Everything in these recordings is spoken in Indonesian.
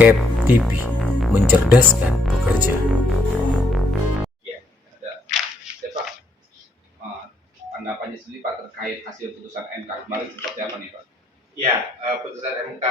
Cap TV, mencerdaskan pekerja. Ya, Pak. Tanggapannya sendiri Pak terkait hasil putusan MK kemarin seperti apa nih Pak? Ya, putusan MK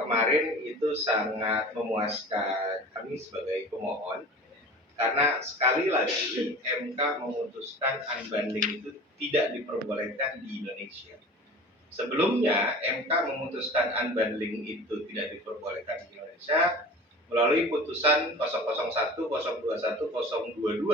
kemarin itu sangat memuaskan kami sebagai pemohon karena sekali lagi MK memutuskan unbundling itu tidak diperbolehkan di Indonesia. Sebelumnya MK memutuskan unbundling itu tidak diperbolehkan di Indonesia melalui putusan 001, 021, 022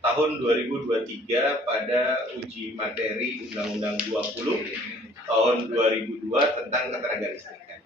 tahun 2023 pada uji materi Undang-Undang 20 tahun 2002 tentang ketenagalistrikan.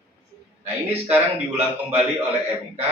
Nah, ini sekarang diulang kembali oleh MK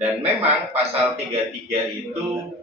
dan memang pasal 33 itu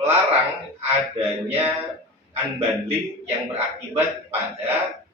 melarang adanya unbundling yang berakibat pada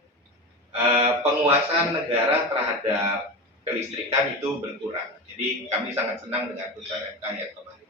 penguasaan negara terhadap kelistrikan itu berkurang. Jadi kami sangat senang dengan putusan MK yang kemarin.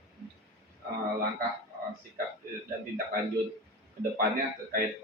Langkah sikap dan tindak lanjut ke depannya terkait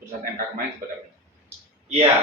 putusan MK kemarin seperti apa? Ya,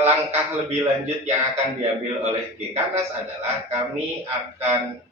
langkah lebih lanjut yang akan diambil oleh Gekanas adalah kami akan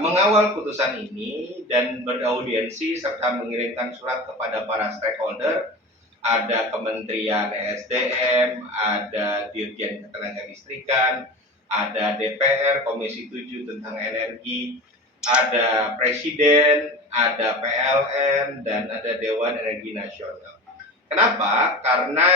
mengawal putusan ini dan beraudiensi serta mengirimkan surat kepada para stakeholder. Ada Kementerian ESDM, ada Dirjen Ketenagalistrikan, ada DPR, Komisi 7 tentang energi, ada Presiden, ada PLN, dan ada Dewan Energi Nasional. Kenapa? Karena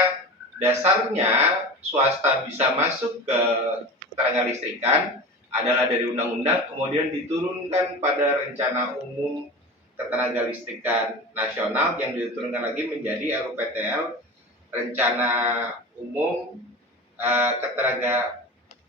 dasarnya swasta bisa masuk ke ketenagalistrikan adalah dari undang-undang, kemudian diturunkan pada rencana umum ketenagalistrikan nasional yang diturunkan lagi menjadi RUPTL, rencana umum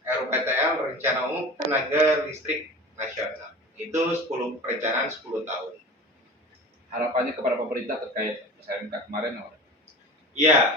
RUPTL, rencana umum tenaga listrik nasional. Itu 10 perencanaan 10 tahun. Harapannya kepada pemerintah terkait putusan MK kemarin apa? Ya,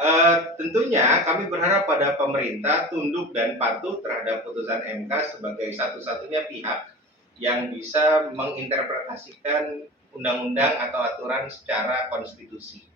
tentunya kami berharap pada pemerintah tunduk dan patuh terhadap putusan MK sebagai satu-satunya pihak yang bisa menginterpretasikan undang-undang atau aturan secara konstitusi.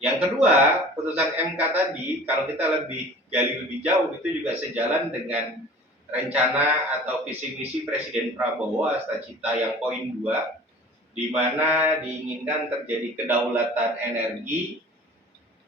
Yang kedua, putusan MK tadi, kalau kita gali lebih jauh, itu juga sejalan dengan rencana atau visi misi Presiden Prabowo Astacita yang poin 2, di mana diinginkan terjadi kedaulatan energi,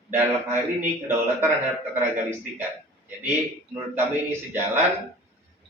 dalam hal ini kedaulatan terhadap ketenagalistrikan. Jadi menurut kami ini sejalan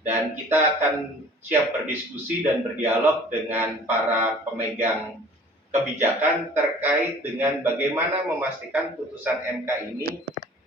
dan kita akan siap berdiskusi dan berdialog dengan para pemegang kebijakan terkait dengan bagaimana memastikan putusan MK ini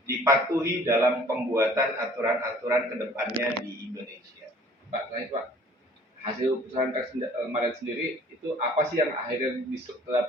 dipatuhi dalam pembuatan aturan-aturan kedepannya di Indonesia. Pak, terakhir Pak, hasil putusan MK kemarin sendiri itu apa sih yang akhirnya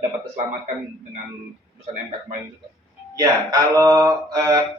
dapat diselamatkan dengan putusan MK kemarin itu Pak? Ya, kalau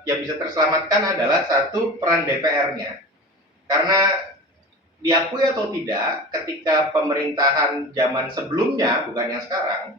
yang bisa terselamatkan adalah satu, peran DPR-nya. Karena diakui atau tidak, ketika pemerintahan zaman sebelumnya, bukan yang sekarang,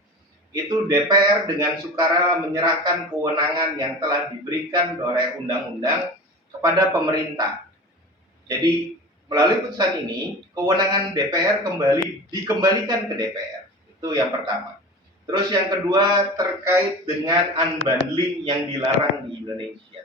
itu DPR dengan sukarela menyerahkan kewenangan yang telah diberikan oleh undang-undang kepada pemerintah. Jadi melalui putusan ini, kewenangan DPR dikembalikan ke DPR. Itu yang pertama. Terus yang kedua terkait dengan unbundling yang dilarang di Indonesia.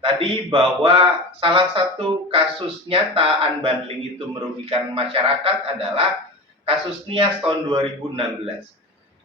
Tadi bahwa salah satu kasus nyata unbundling itu merugikan masyarakat adalah kasus NIAS tahun 2016.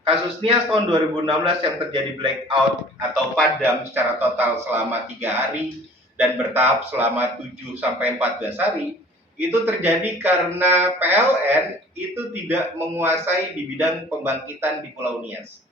Kasus NIAS tahun 2016 yang terjadi blackout atau padam secara total selama 3 hari dan bertahap selama 7-14 hari, itu terjadi karena PLN itu tidak menguasai di bidang pembangkitan di Pulau Nias.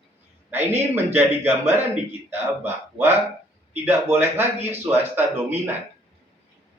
Nah, ini menjadi gambaran di kita bahwa tidak boleh lagi swasta dominan.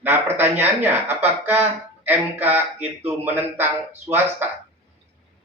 Nah, pertanyaannya, apakah MK itu menentang swasta?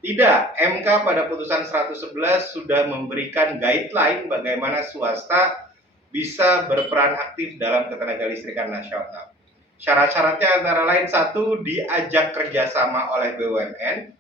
Tidak, MK pada putusan 111 sudah memberikan guideline bagaimana swasta bisa berperan aktif dalam ketenagalistrikan nasional. Syarat-syaratnya antara lain, satu, diajak kerjasama oleh BUMN.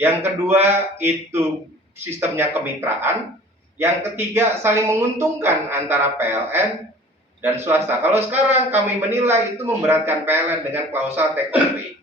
Yang kedua, itu sistemnya kemitraan. Yang ketiga, saling menguntungkan antara PLN dan swasta. Kalau sekarang kami menilai itu memberatkan PLN dengan klausul take or pay.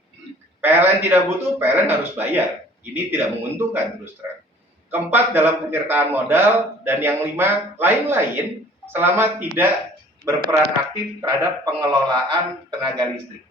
PLN tidak butuh, PLN harus bayar. Ini tidak menguntungkan terus terang. Keempat, dalam penyertaan modal. Dan yang lima, lain-lain selama tidak berperan aktif terhadap pengelolaan tenaga listrik.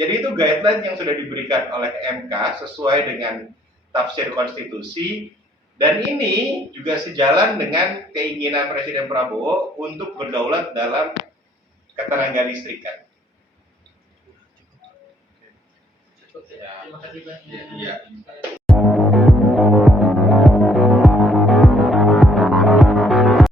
Jadi itu guideline yang sudah diberikan oleh MK sesuai dengan tafsir konstitusi, dan ini juga sejalan dengan keinginan Presiden Prabowo untuk berdaulat dalam ketenaga listrikan. Terima kasih banyak. Iya.